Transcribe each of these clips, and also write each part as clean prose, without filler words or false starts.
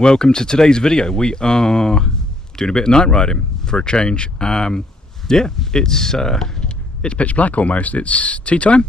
Welcome to today's video. We are doing a bit of night riding for a change. Yeah, it's pitch black almost. It's tea time,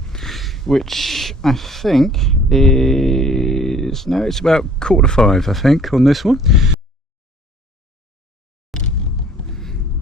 which I think is, no, it's about 4:45 I think on this one.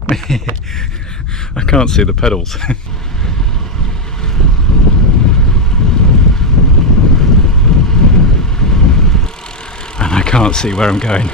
I can't see the pedals. I can't see where I'm going.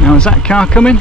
Now, is that car coming? I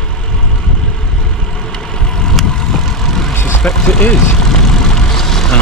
suspect it is.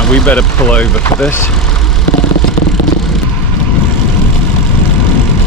We better pull over for this.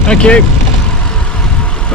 Thank you.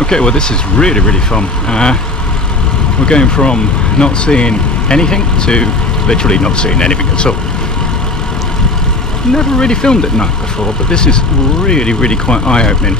Okay, well this is really fun. We're going from not seeing anything to literally not seeing anything at all. Never really filmed at night before, but this is really quite eye-opening,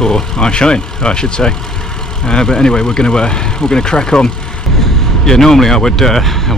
or eye-shine I should say. But anyway, we're gonna crack on. Yeah, normally I would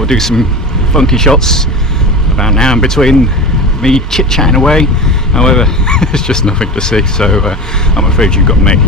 do some funky shots about now in between me chit-chatting away. However, there's just nothing to see, so I'm afraid you've got me.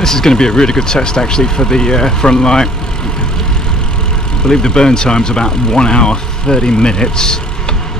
This is going to be a really good test actually for the front light. I believe the burn time's about 1 hour 30 minutes.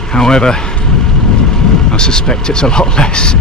However, I suspect it's a lot less.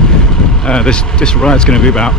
This ride's going to be about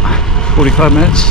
45 minutes,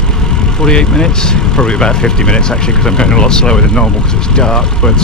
48 minutes, probably about 50 minutes actually, because I'm going a lot slower than normal because it's dark. But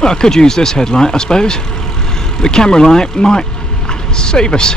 well, I could use this headlight, I suppose. The camera light might save us.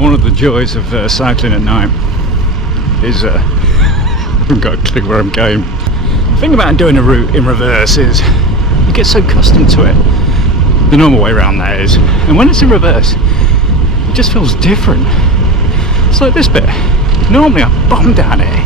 One of the joys of cycling at night is I haven't got a clue where I'm going. The thing about doing a route in reverse is you get so accustomed to it, the normal way around that is, and when it's in reverse it just feels different. It's like this bit. Normally I bomb down here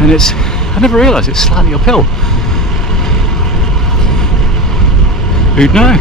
and I never realised it's slightly uphill. Who'd know?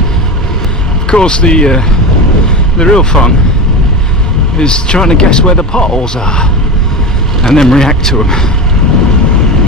Of course the real fun is trying to guess where the potholes are and then react to them.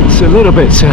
It's a little bit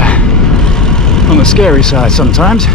on the scary side sometimes,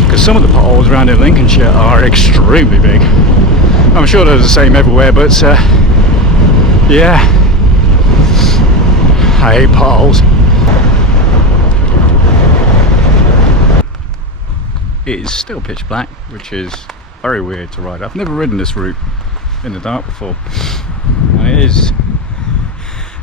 because some of the potholes around in Lincolnshire are extremely big. I'm sure they're the same everywhere, but yeah, I hate potholes. It is still pitch black, which is very weird to ride. I've never ridden this route in the dark before, and it is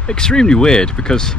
extremely weird because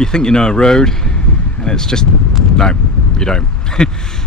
you think you know a road and it's just, no, you don't.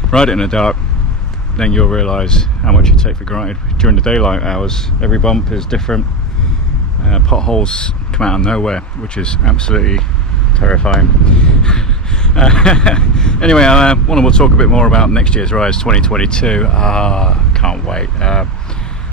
Ride it in the dark, then you'll realise how much you take for granted. During the daylight hours every bump is different. Potholes come out of nowhere, which is absolutely terrifying. Anyway, we'll talk a bit more about next year's rides, 2022. Can't wait.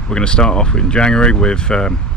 We're going to start off in January with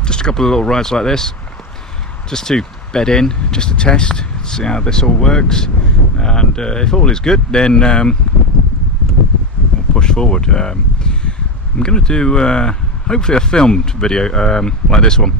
just a couple of little rides like this, just to bed in, just to test, see how this all works, and if all is good, then we'll push forward. I'm going to do hopefully a filmed video like this one,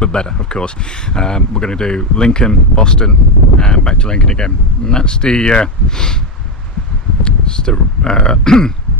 but better, of course. We're going to do Lincoln, Boston, and back to Lincoln again, and that's the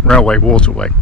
railway waterway.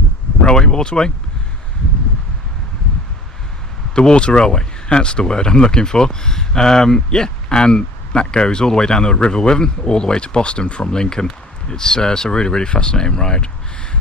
The water railway, that's the word I'm looking for. Yeah, and that goes all the way down the River Wyvern, all the way to Boston from Lincoln. It's a really fascinating ride.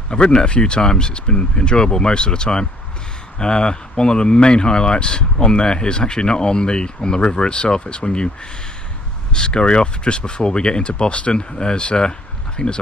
I've ridden it a few times, it's been enjoyable most of the time. One of the main highlights on there is actually not on the river itself, it's when you scurry off just before we get into Boston. There's I think there's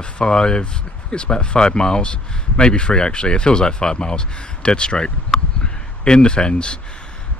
it's about 5 miles, maybe 3 actually, it feels like 5 miles, dead straight in the fens,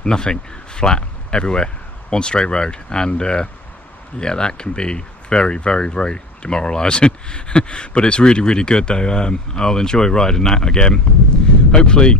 nothing, flat everywhere, one straight road, and yeah, that can be very demoralising. But it's really good though. I'll enjoy riding that again, hopefully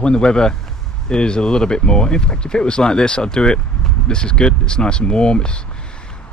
when the weather is a little bit more, in fact if it was like this I'd do it this is good. It's nice and warm.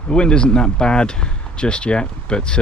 The wind isn't that bad just yet, but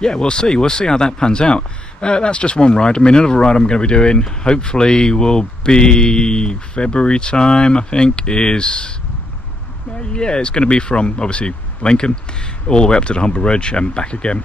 yeah, we'll see how that pans out. That's just one ride. I mean, another ride I'm going to be doing, hopefully will be February time, I think, is yeah, it's going to be from obviously Lincoln all the way up to the Humber Ridge and back again.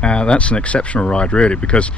That's an exceptional ride, really, because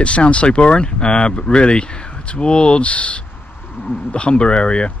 it sounds so boring, but really towards the Humber area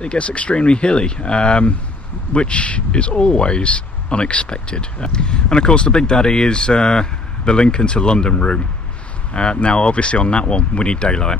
it gets extremely hilly, which is always unexpected. And of course the big daddy is the Lincoln to London route. Now obviously on that one we need daylight.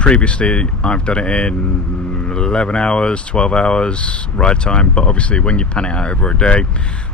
Previously I've done it in 11 hours, 12 hours ride time, but obviously when you pan it out over a day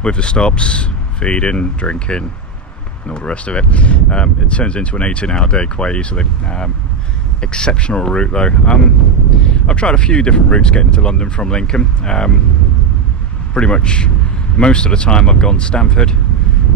with the stops, feeding, drinking and all the rest of it, it turns into an 18-hour day quite easily. Exceptional route though. I've tried a few different routes getting to London from Lincoln. Pretty much most of the time I've gone Stamford,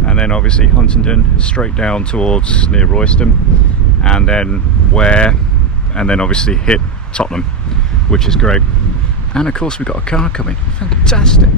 and then obviously Huntingdon, straight down towards near Royston, and then Ware, and then obviously hit Tottenham, which is great. And of course we've got a car coming. Fantastic.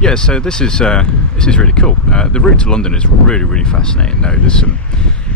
Yeah, so this is really cool. The route to London is really fascinating though. There's some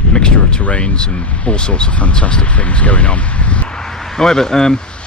mixture of terrains and all sorts of fantastic things going on. However,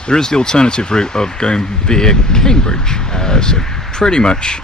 there is the alternative route of going via Cambridge. So pretty much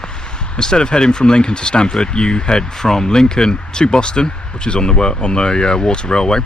instead of heading from Lincoln to Stamford, you head from Lincoln to Boston, which is on the Water Railway,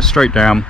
straight down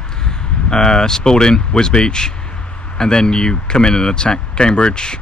Spalding, Wisbech, and then you come in and attack Cambridge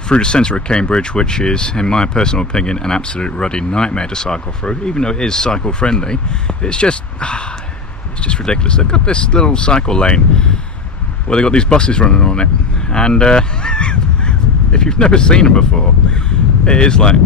through the centre of Cambridge, which is, in my personal opinion, an absolute ruddy nightmare to cycle through. Even though it is cycle friendly, it's just ridiculous. They've got this little cycle lane where they've got these buses running on it, and if you've never seen them before, it is like,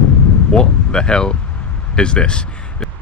what the hell is this?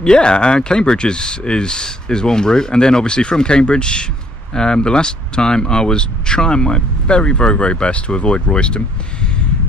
Yeah, Cambridge is one route, and then obviously from Cambridge, the last time I was trying my very best to avoid Royston.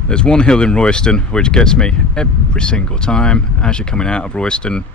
There's one hill in Royston which gets me every single time as you're coming out of Royston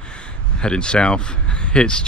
heading south. It's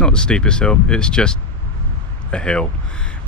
not the steepest hill, it's just a hill,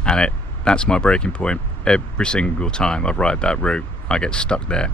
and that's my breaking point. Every single time I ride that route I get stuck there.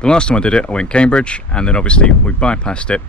The last time I did it I went Cambridge, and then obviously we bypassed it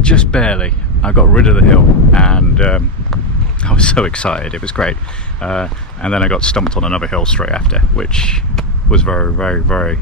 just barely. I got rid of the hill, and I was so excited, it was great. And then I got stumped on another hill straight after, which was very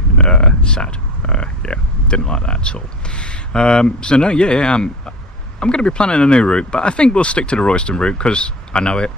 sad. Yeah, didn't like that at all. So no, yeah, I'm going to be planning a new route, but I think we'll stick to the Royston route because I know it.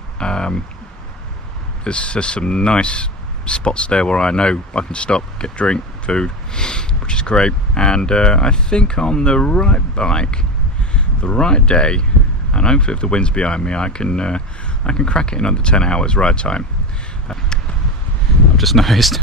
There's some nice spots there where I know I can stop, get drink, food, which is great. And I think on the right bike, the right day, and hopefully if the wind's behind me, I can crack it in under 10 hours ride time. I've just noticed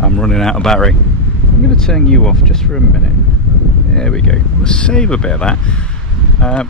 I'm running out of battery. I'm going to turn you off just for a minute. There we go. We'll save a bit of that.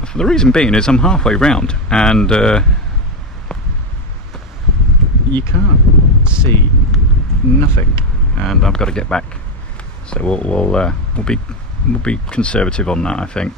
For the reason being is I'm halfway round, and you can't see nothing, and I've got to get back. So we'll be conservative on that, I think.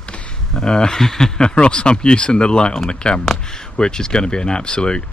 Or else I'm using the light on the camera, which is going to be an absolute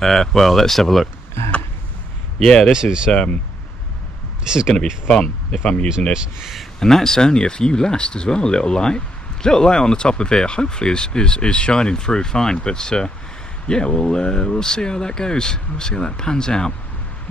well, let's have a look. Yeah, this is going to be fun if I'm using this, and that's only a few last as well. A little light on the top of here hopefully is shining through fine, but yeah, we'll see how that goes. We'll see how that pans out.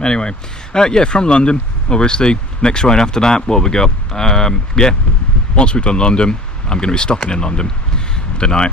Anyway, yeah, from London obviously next ride after that, what have we got? Yeah, once we've done London, I'm going to be stopping in London the night.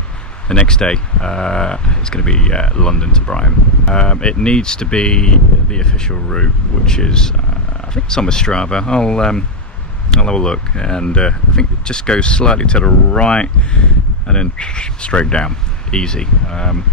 The next day it's going to be London to Brighton. It needs to be the official route, which is I think it's on the Strava. I'll have a look, and I think it just goes slightly to the right and then straight down, easy.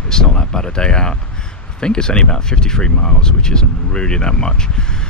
It's not that bad a day out. I think it's only about 53 miles, which isn't really that much.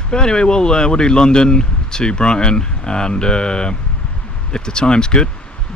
But anyway, we'll do London to Brighton, and if the time's good,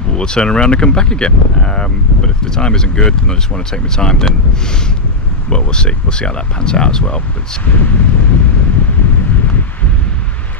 we'll turn around and come back again. But if the time isn't good and I just want to take my time, then well, we'll see how that pans out as well. But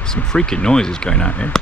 some freaking noises going out here.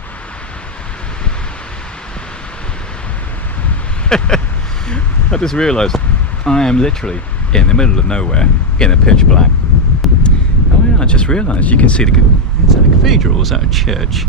I just realised I am literally in the middle of nowhere in a pitch black. Oh yeah, I just realised you can see the, is that a cathedral or is that a church?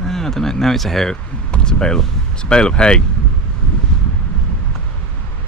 I don't know. No, it's a hay. It's a bale. It's a bale of hay.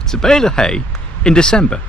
It's a bale of hay in December.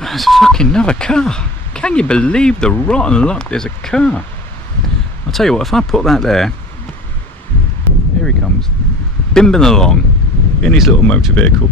There's fucking another car. Can you believe the rotten luck? There's a car. I'll tell you what, if I put that there, here he comes, bimbing along in his little motor vehicle.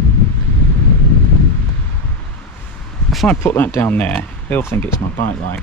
If I put that down there, he'll think it's my bike light.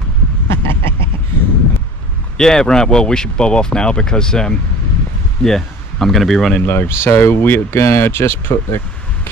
Yeah, right, well, we should bob off now because, yeah, I'm going to be running low. So we're going to just put the,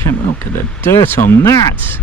look at the dirt on that.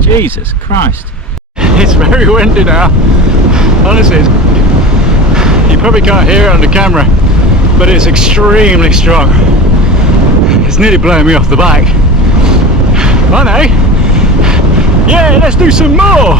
Jesus Christ. It's very windy now. Honestly, you probably can't hear it on the camera, but it's extremely strong. It's nearly blowing me off the bike. Fun, eh? Yeah, let's do some more!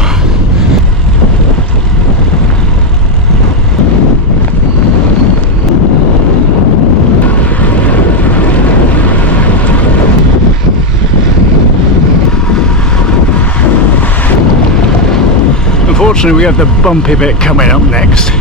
Unfortunately, we have the bumpy bit coming up next.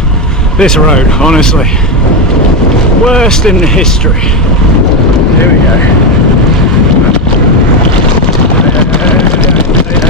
This road, honestly, worst in history. Here we go.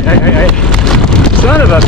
Hey. Son of a...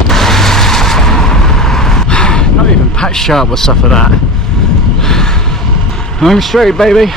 Not even Pat Sharp will suffer that. Home straight, baby.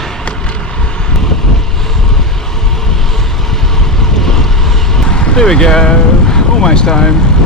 There we go. Almost home.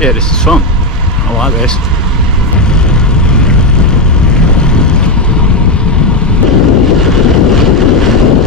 Yeah, this is fun. I like this.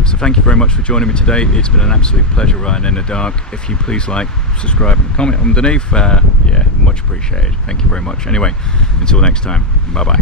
So thank you very much for joining me today. It's been an absolute pleasure riding in the dark. If you please like, subscribe and comment underneath, yeah, much appreciated. Thank you very much. Anyway, until next time, bye bye.